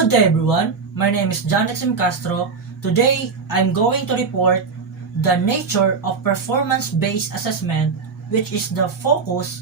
Good day everyone, my name is John X. M. Castro. Today, I'm going to report the nature of performance-based assessment, which is the focus,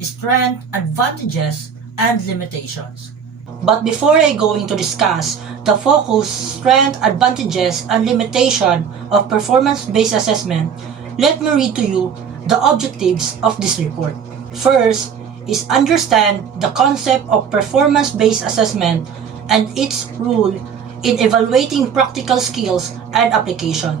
strength, advantages, and limitations. But before I going to discuss the focus, strength, advantages, and limitation of performance-based assessment, let me read to you the objectives of this report. First is understand the concept of performance-based assessment and its role in evaluating practical skills and application.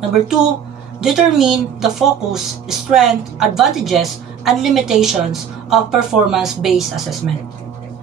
Number 2, determine the focus, strength, advantages, and limitations of performance-based assessment.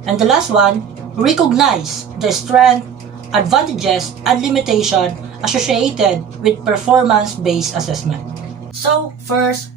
And the last one, recognize the strength, advantages, and limitation associated with performance-based assessment. So first,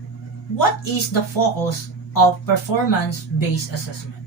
what is the focus of performance-based assessment?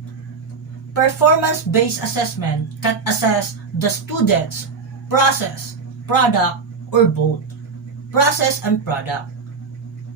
Performance-based assessment can assess the student's process, product, or both, process and product,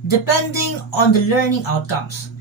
depending on the learning outcomes.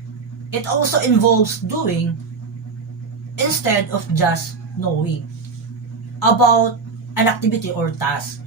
It also involves doing instead of just knowing about an activity or task.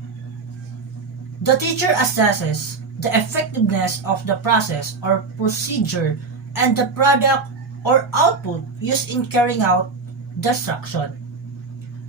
The teacher assesses the effectiveness of the process or procedure and the product or output used in carrying out the instruction.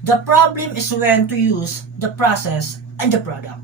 The problem is when to use the process and the product.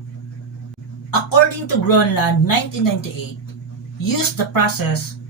According to Gronlund 1998, use the process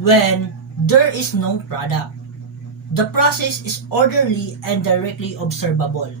when there is no product. The process is orderly and directly observable.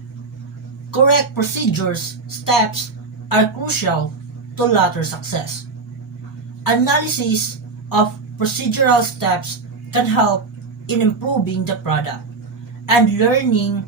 Correct procedures, steps are crucial to latter success. Analysis of procedural steps can help in improving the product, and learning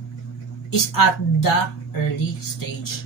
is at the early stage.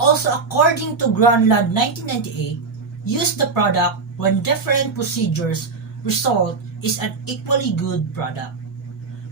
Also, according to Gronlund 1998, use the product when different procedures result is an equally good product.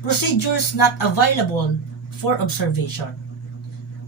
Procedures not available for observation.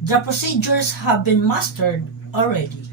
The procedures have been mastered already,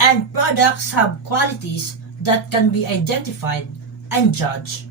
and products have qualities that can be identified and judged.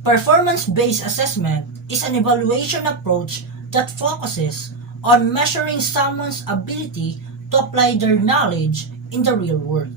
Performance-based assessment is an evaluation approach that focuses on measuring someone's ability to apply their knowledge in the real world.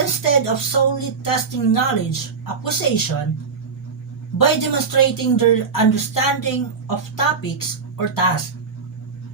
Instead of solely testing knowledge acquisition by demonstrating their understanding of topics or tasks,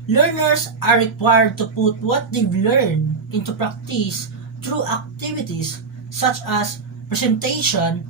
learners are required to put what they've learned into practice through activities such as presentation,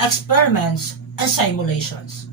experiments, and simulations.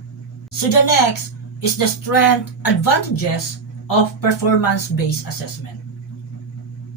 So the next is the strength advantages of performance-based assessment.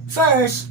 First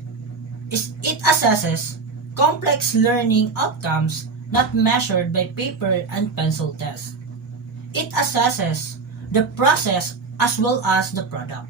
is it assesses complex learning outcomes not measured by paper and pencil tests. It assesses the process as well as the product.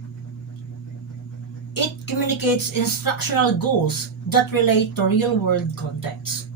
It communicates instructional goals that relate to real-world context.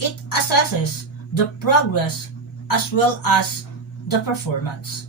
It assesses the progress as well as the performance.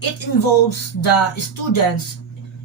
It involves the students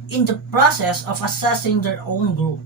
in the process of assessing their own group.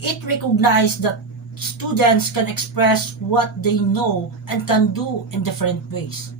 It recognizes that students can express what they know and can do in different ways.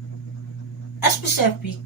A specific,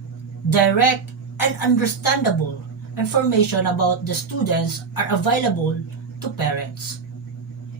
direct, and understandable information about the students are available to parents.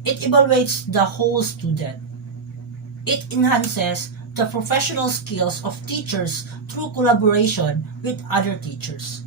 It evaluates the whole student. It enhances the professional skills of teachers through collaboration with other teachers.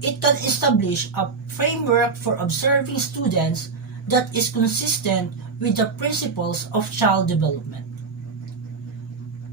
It can establish a framework for observing students that is consistent with the principles of child development.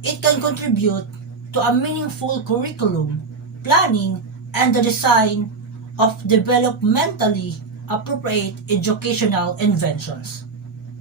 It can contribute to a meaningful curriculum, planning, and the design of developmentally appropriate educational inventions.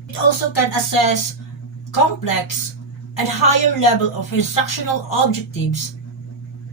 It also can assess complex and higher level of instructional objectives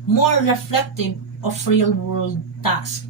more reflective of real-world tasks,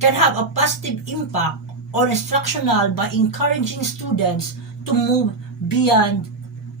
can have a positive impact on instructional by encouraging students to move beyond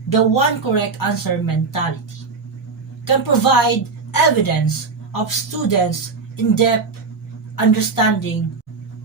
the one correct answer mentality, can provide evidence of students' in-depth understanding.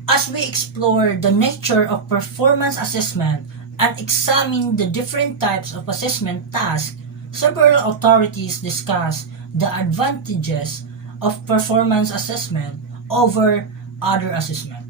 As we explore the nature of performance assessment and examine the different types of assessment tasks, Several authorities discuss the advantages of performance assessment over other assessment.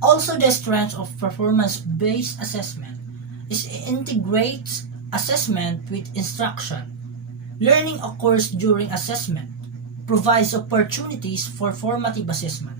Also, the strength of performance-based assessment is it integrates assessment with instruction. Learning occurs during assessment, provides opportunities for formative assessment,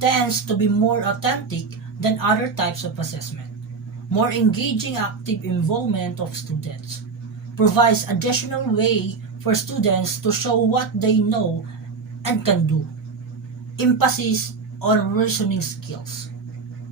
tends to be more authentic than other types of assessment, more engaging active involvement of students, provides additional way for students to show what they know and can do, emphasis on reasoning skills,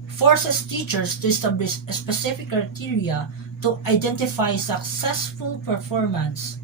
forces teachers to establish specific criteria to identify successful performance,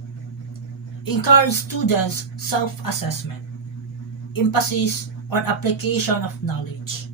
encourage students self-assessment, emphasis on application of knowledge,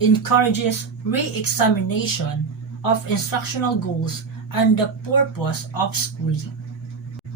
encourages re-examination of instructional goals and the purpose of schooling.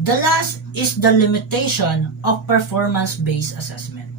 The last is the limitation of performance-based assessment.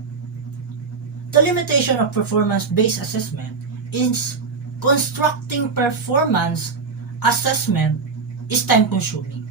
The limitation of performance-based assessment is constructing performance assessment is time-consuming.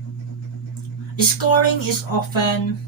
Scoring is often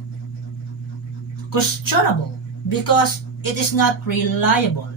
questionable because it is not reliable,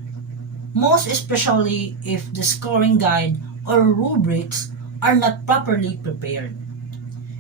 most especially if the scoring guide or rubrics are not properly prepared.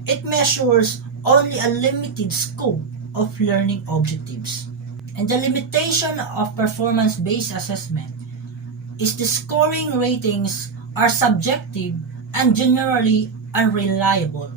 It measures only a limited scope of learning objectives. And the limitation of performance-based assessment is the scoring ratings are subjective and generally unreliable,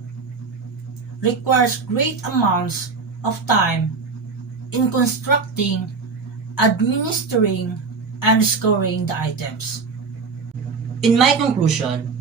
requires great amounts of time in constructing, administering, and scoring the items. In my conclusion,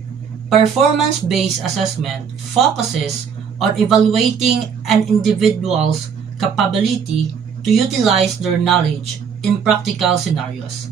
performance-based assessment focuses on evaluating an individual's capability to utilize their knowledge in practical scenarios.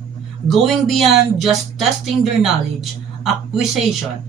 Going beyond just testing their knowledge acquisition,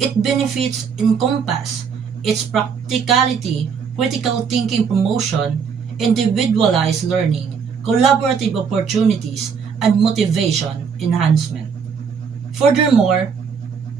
its benefits encompass its practicality, critical thinking promotion, individualized learning, collaborative opportunities, and motivation enhancement. Furthermore,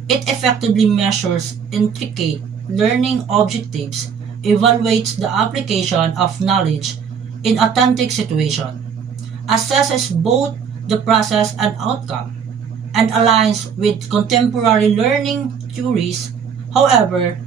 it effectively measures intricate learning objectives, evaluates the application of knowledge in authentic situations, assesses both the process and outcome, and aligns with contemporary learning theories. However,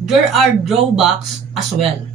there are drawbacks as well.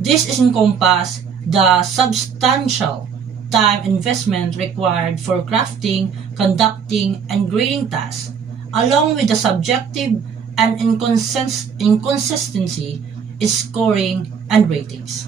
This encompasses the substantial time investment required for crafting, conducting, and grading tasks, along with the subjective and inconsistency in scoring and ratings.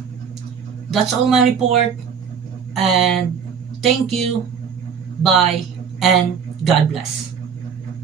That's all my report, and thank you, bye, and God bless.